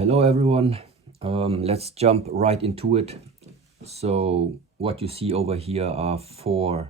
Hello everyone, let's jump right into it. So what you see over here are 4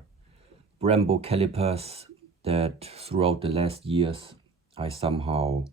Brembo calipers that throughout the last years I somehow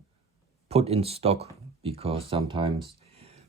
put in stock, because sometimes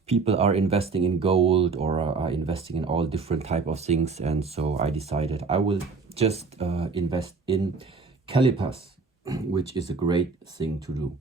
people are investing in gold or are investing in all different type of things, and so I decided I will just invest in calipers, which is a great thing to do.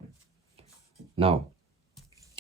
Now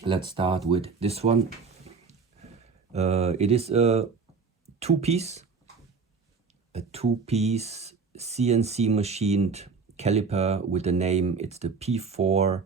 let's start with this one. It is a two-piece CNC machined caliper with the name. It's the P4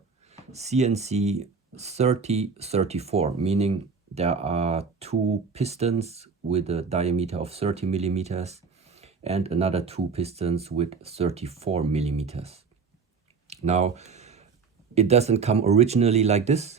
CNC 3034, meaning there are 2 pistons with a diameter of 30 millimeters and another 2 pistons with 34 millimeters. Now, it doesn't come originally like this,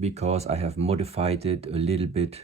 because I have modified it a little bit,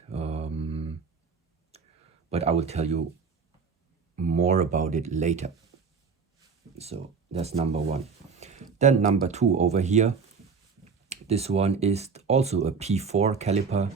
but I will tell you more about it later. So that's number 1. Then number 2 over here, this one is also a P4 caliper,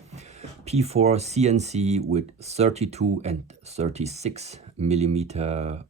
P4 CNC with 32 and 36 millimeter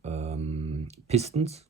pistons.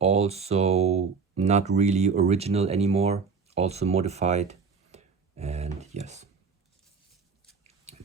Also not really original anymore, also modified. And yes,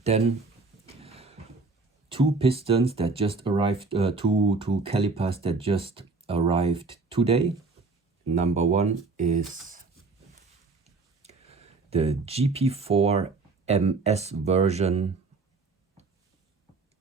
then 2 pistons that just arrived, two calipers that just arrived today. Number 1 is the GP4 MS version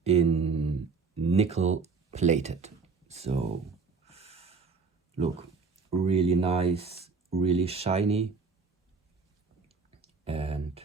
in nickel plated. So look, really nice, really shiny. And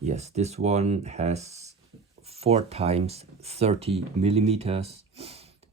yes, this one has 4 times 30 millimeters,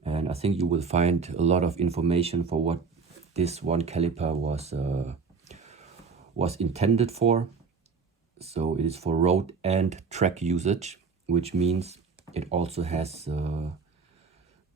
and I think you will find a lot of information for what this one caliper was intended for. So it is for road and track usage, which means it also has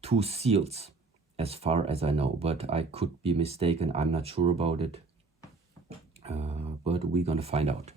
2 seals as far as I know, but I could be mistaken. I'm not sure about it, but we're gonna find out.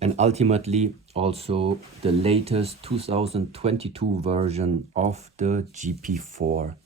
And ultimately also the latest 2022 version of the GP4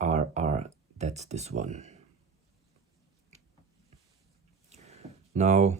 RR, that's this one. Now,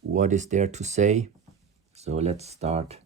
what is there to say? So let's start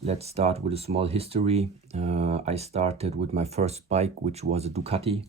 with a small history. I started with my first bike, which was a Ducati,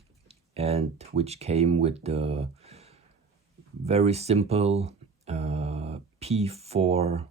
and which came with the very simple P4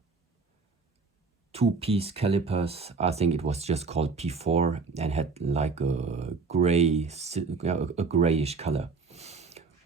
2-piece calipers. I think it was just called P4 and had like a grayish color.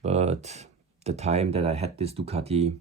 But the time that I had this Ducati,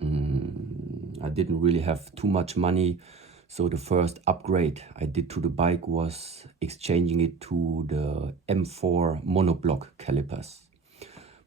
I didn't really have too much money. So the first upgrade I did to the bike was exchanging it to the M4 monoblock calipers,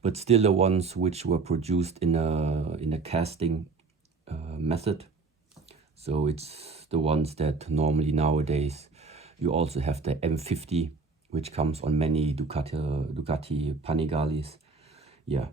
but still the ones which were produced in a casting method. So it's the ones that normally nowadays you also have the M50, which comes on many Ducati Panigalis. Yeah,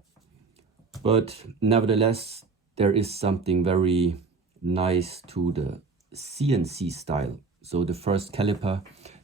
but nevertheless, there is something very nice to the CNC style. So the first caliper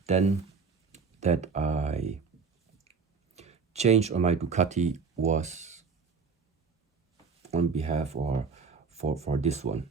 then that I changed on my Ducati was on behalf or for this one.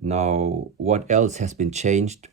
Now, what else has been changed?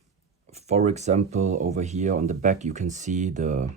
For example, over here on the back you can see the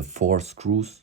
4 screws.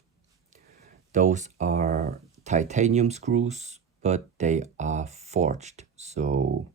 Those are titanium screws, but they are forged. So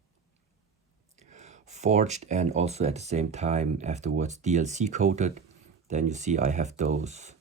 forged and also at the same time afterwards DLC coated. Then you see I have those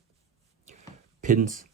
pins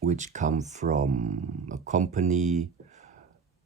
which come from a company,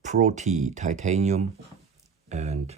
Proti Titanium. And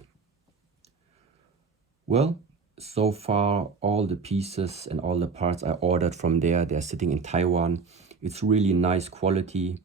well, so far all the pieces and all the parts I ordered from there, they're sitting in Taiwan. It's really nice quality,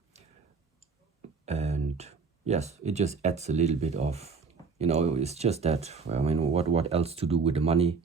and yes, it just adds a little bit of, it's just that, I mean, what else to do with the money?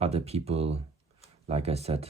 other people, like I said,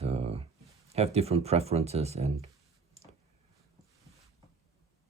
have different preferences, and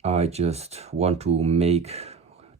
I just want to make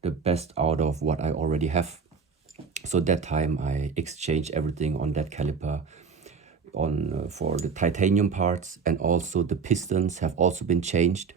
the best out of what I already have. So that time I exchanged everything on that caliper on for the titanium parts, and also the pistons have also been changed,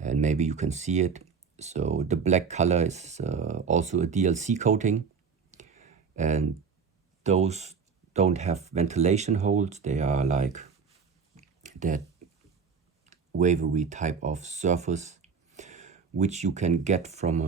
and maybe you can see it. So the black color is also a DLC coating, and those don't have ventilation holes. They are like that wavery type of surface which you can get from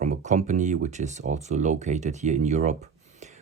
a company which is also located here in Europe,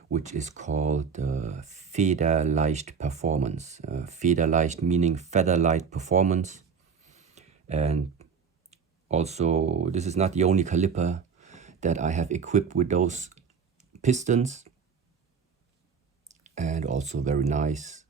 which is called Federleicht Performance. Federleicht meaning feather-light performance. And also, this is not the only caliper that I have equipped with those pistons, and also very nice.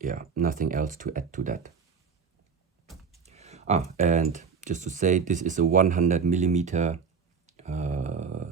Yeah, nothing else to add to that. And just to say, this is a 100 millimeter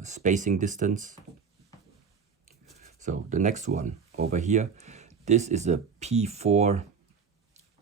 spacing distance. So the next one over here, this is a P4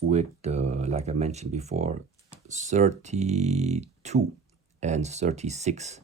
with, like I mentioned before, 32 and 36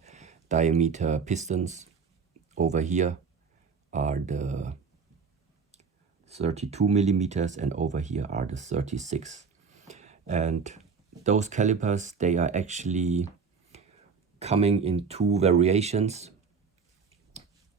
diameter pistons. Over here are the 32 millimeters, and over here are the 36. And those calipers, they are actually coming in two variations.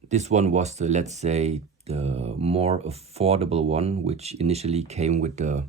This one was the, let's say, the more affordable one, which initially came with the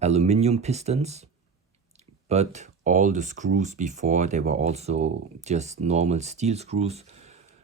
aluminum pistons, but all the screws before, they were also just normal steel screws,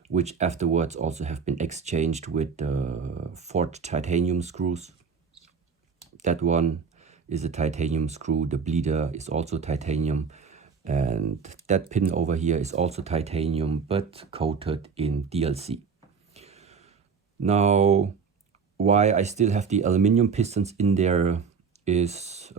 which afterwards also have been exchanged with forged titanium screws. That one is a titanium screw. The bleeder is also titanium, and that pin over here is also titanium, but coated in DLC. Now, why I still have the aluminum pistons in there is,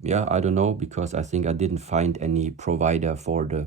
yeah, I don't know, because I think I didn't find any provider for the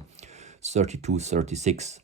32, 36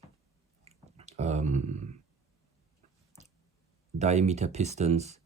diameter pistons,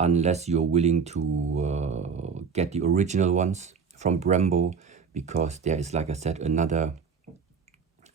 unless you're willing to get the original ones from Brembo, because there is, like I said, another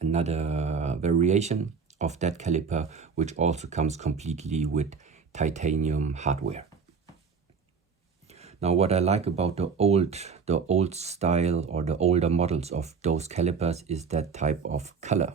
variation of that caliper, which also comes completely with titanium hardware. Now, what I like about the old style or the older models of those calipers is that type of color,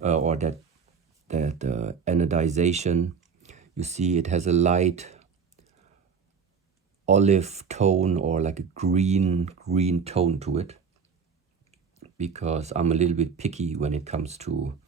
or that anodization. You see, it has a light olive tone, or like a green tone to it, because I'm a little bit picky when it comes to,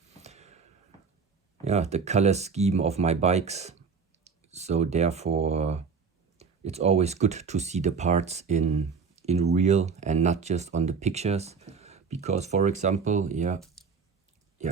yeah, the color scheme of my bikes. So therefore it's always good to see the parts in real and not just on the pictures. Because, for example, yeah,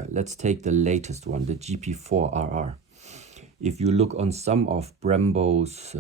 let's take the latest one, the GP4 RR. If you look on some of Brembo's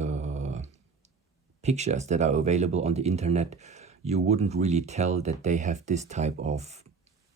pictures that are available on the internet, you wouldn't really tell that they have this type of,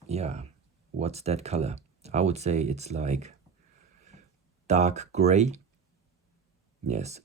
yeah, what's that color? I would say it's like dark gray. Yes,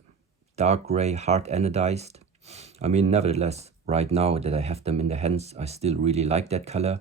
dark gray, hard anodized. I mean, nevertheless, right now that I have them in the hands, I still really like that color.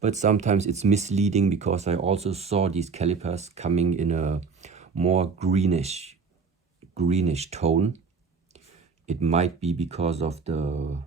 But sometimes it's misleading, because I also saw these calipers coming in a more greenish tone. It might be because of the,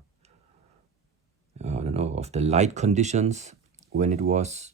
I don't know, of the light conditions when it was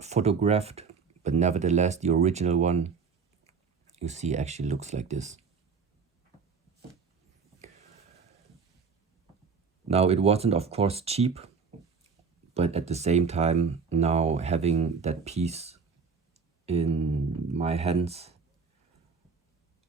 photographed. But nevertheless, the original one, you see, actually looks like this. Now, it wasn't, of course, cheap, but at the same time, now having that piece in my hands,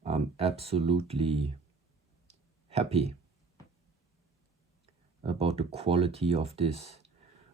I'm absolutely happy about the quality of this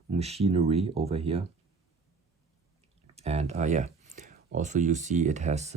machinery over here. And yeah, also you see it has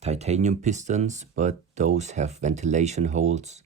titanium pistons, but those have ventilation holes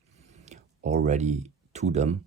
already to them.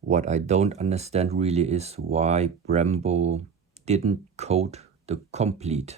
What I don't understand really is why Brembo didn't coat the complete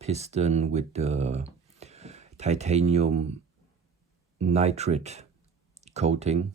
piston with the titanium nitride coating,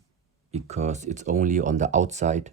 because it's only on the outside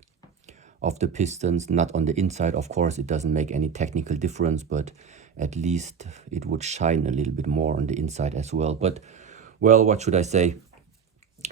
of the pistons, not on the inside. Of course, it doesn't make any technical difference, but at least it would shine a little bit more on the inside as well. But, well, what should I say?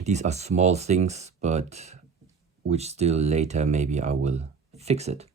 These are small things, but which still later maybe I will fix it.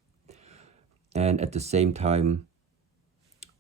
And at the same time,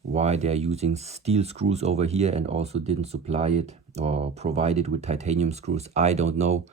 why they're using steel screws over here and also didn't supply it or provide it with titanium screws, I don't know.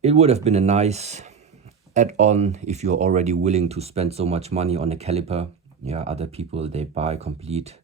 It would have been a nice add-on if you're already willing to spend so much money on a caliper. Yeah, other people, they buy complete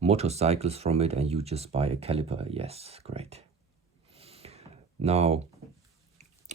motorcycles from it and you just buy a caliper. Yes, great. Now,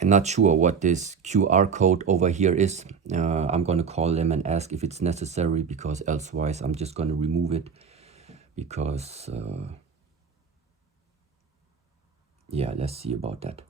I'm not sure what this QR code over here is. I'm going to call them and ask if it's necessary, because elsewise I'm just going to remove it, because yeah, let's see about that.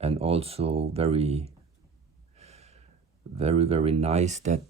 And also very nice that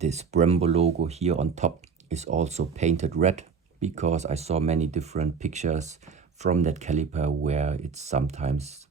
this Brembo logo here on top is also painted red, because I saw many different pictures from that caliper where it sometimes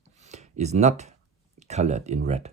is not colored in red.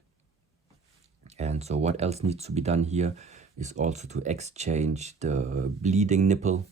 And so what else needs to be done here is also to exchange the bleeding nipple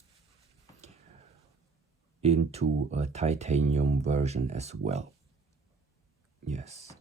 into a titanium version as well. Yes.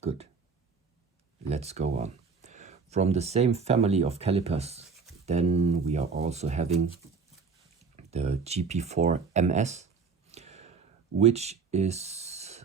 Good. Let's go on. From the same family of calipers, then we are also having the GP4 MS, which is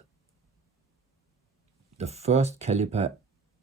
the first caliper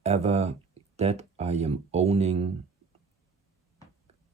ever that I am owning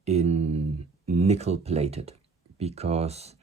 in nickel plated, because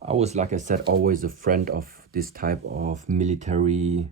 I was, like I said, always a friend of this type of military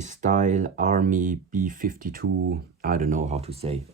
style, army B-52, I don't know how to say,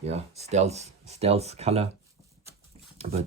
yeah, stealth color. But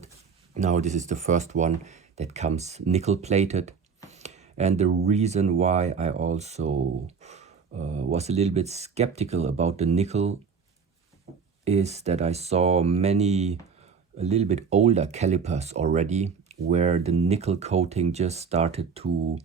now this is the first one that comes nickel plated. And the reason why I also was a little bit skeptical about the nickel is that I saw many a little bit older calipers already where the nickel coating just started to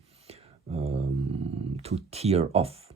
tear off.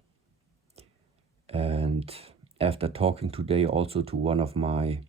And after talking today also to one of my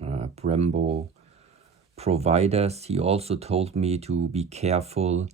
Brembo providers, he also told me to be careful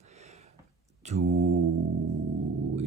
to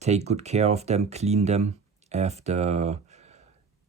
take good care of them, clean them after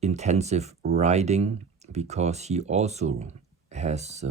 intensive riding, because he also has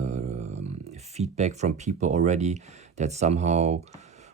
feedback from people already that somehow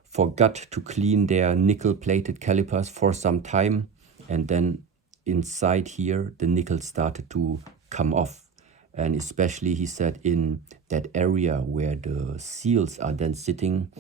forgot to clean their nickel plated calipers for some time, and then inside here the nickel started to come off. And especially, he said, in that area where the seals are then sitting,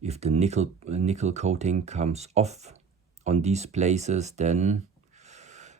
if the nickel coating comes off on these places, then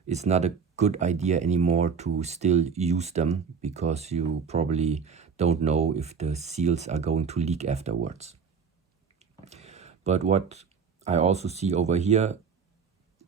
it's not a good idea anymore to still use them, because you probably don't know if the seals are going to leak afterwards. But what I also see over here,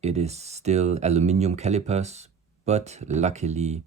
it is still aluminum calipers, but luckily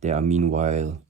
there are meanwhile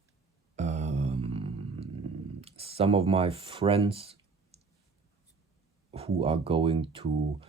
some of my friends who are going to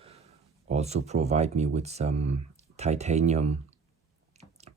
also provide me with some titanium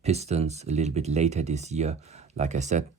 pistons a little bit later this year. Like I said,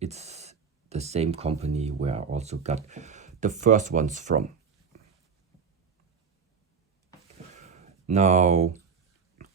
it's the same company where I also got the first ones from. Now,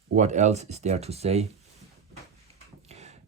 what else is there to say?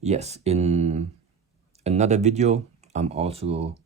Yes, in another video, I'm also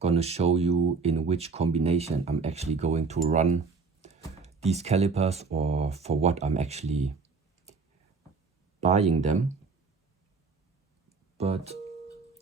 going to show you in which combination I'm actually going to run these calipers, or for what I'm actually buying them. But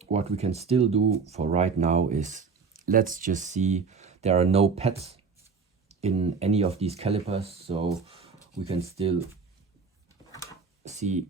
what we can still do for right now is, let's just see, there are no pads in any of these calipers, so we can still see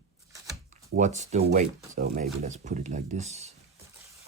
what's the weight. So maybe let's put it like this.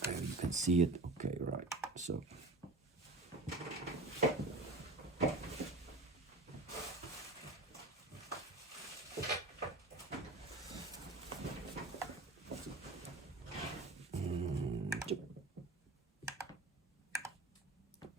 You can see it. Okay, right. So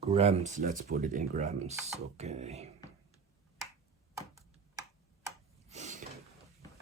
Grams, let's put it in grams. Okay.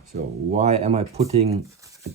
So why am I putting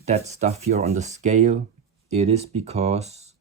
that stuff here on the scale? It is because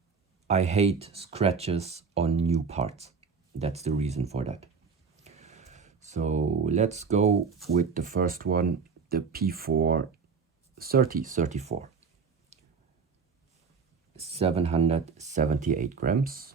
I hate scratches on new parts. That's the reason for that. So let's go with the first one, the P4 3034. 778 grams.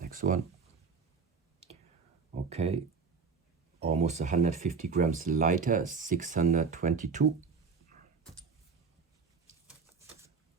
Next one. Okay, almost 150 grams lighter, 622.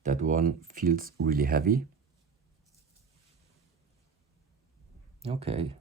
That one feels really heavy. Okay.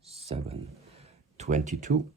722.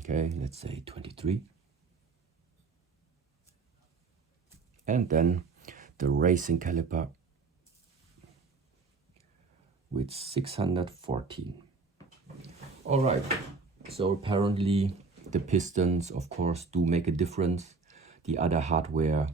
Okay, let's say 23. And then the racing caliper with 614. All right, so apparently the pistons, of course, do make a difference. The other hardware,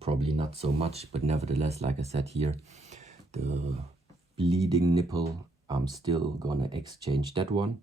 probably not so much, but nevertheless, like I said here, the bleeding nipple, I'm still gonna exchange that one.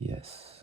Yes.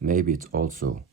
Maybe it's also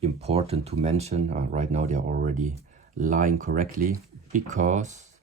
important to mention, right now they're already lying correctly, because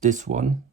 this one,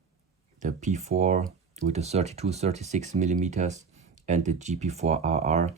the P4 with the 32-36 millimeters and the GP4 RR,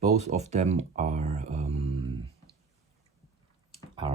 both of them are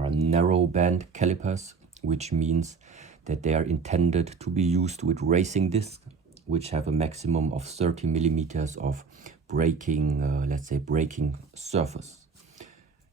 narrow band calipers, which means that they are intended to be used with racing discs, which have a maximum of 30 millimeters of braking, let's say braking surface.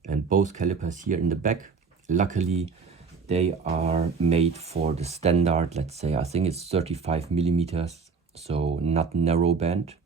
And both calipers here in the back, luckily they are made for the standard, let's say, I think it's 35 millimeters, so not narrow band.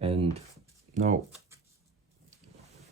And now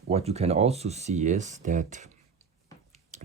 what you can also see is that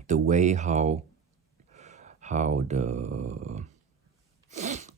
the way how the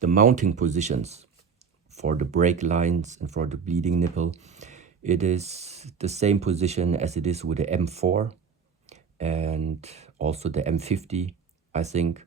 mounting positions for the brake lines and for the bleeding nipple, it is the same position as it is with the M4 and also the M50, I think,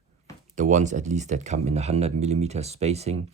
the ones at least that come in 100 millimeter spacing,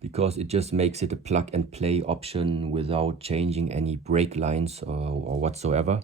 because it just makes it a plug and play option without changing any brake lines or whatsoever.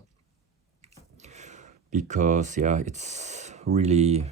Because yeah, it's really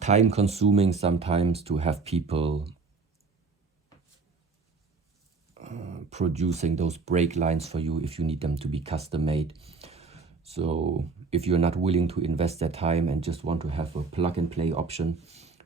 time consuming sometimes to have people producing those brake lines for you if you need them to be custom made. So if you're not willing to invest that time and just want to have a plug and play option,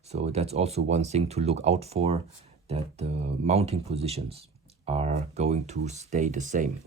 so that's also one thing to look out for, that the mounting positions are going to stay the same.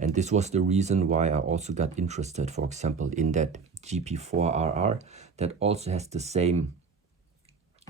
And this was the reason why I also got interested, for example, in that GP4 RR that also has the same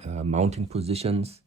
mounting positions,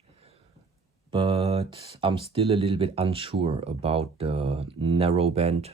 but I'm still a little bit unsure about the narrow band.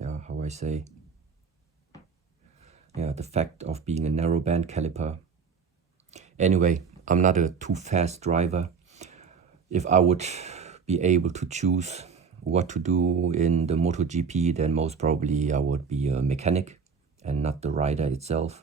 Yeah, how I say, yeah, the fact of being a narrow band caliper. Anyway, I'm not a too fast driver. If I would be able to choose what to do in the MotoGP, then most probably I would be a mechanic and not the rider itself,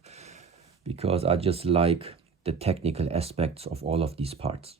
because I just like the technical aspects of all of these parts.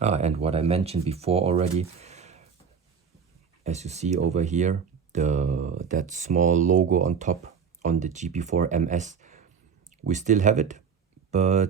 And what I mentioned before already, as you see over here, that small logo on top on the GP4 MS, we still have it, but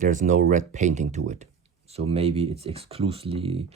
there's no red painting to it. So maybe it's exclusively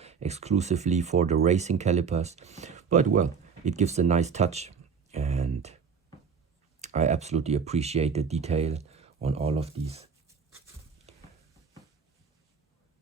for the racing calipers, but well, it gives a nice touch, and I absolutely appreciate the detail on all of these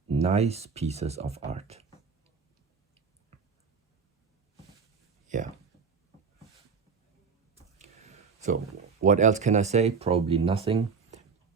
nice pieces of art. Yeah. So what else can I say? Probably nothing.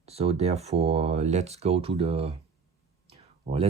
So therefore, let's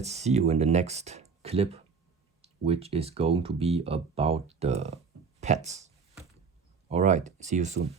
see you in the next clip, which is going to be about the pets. All right, see you soon.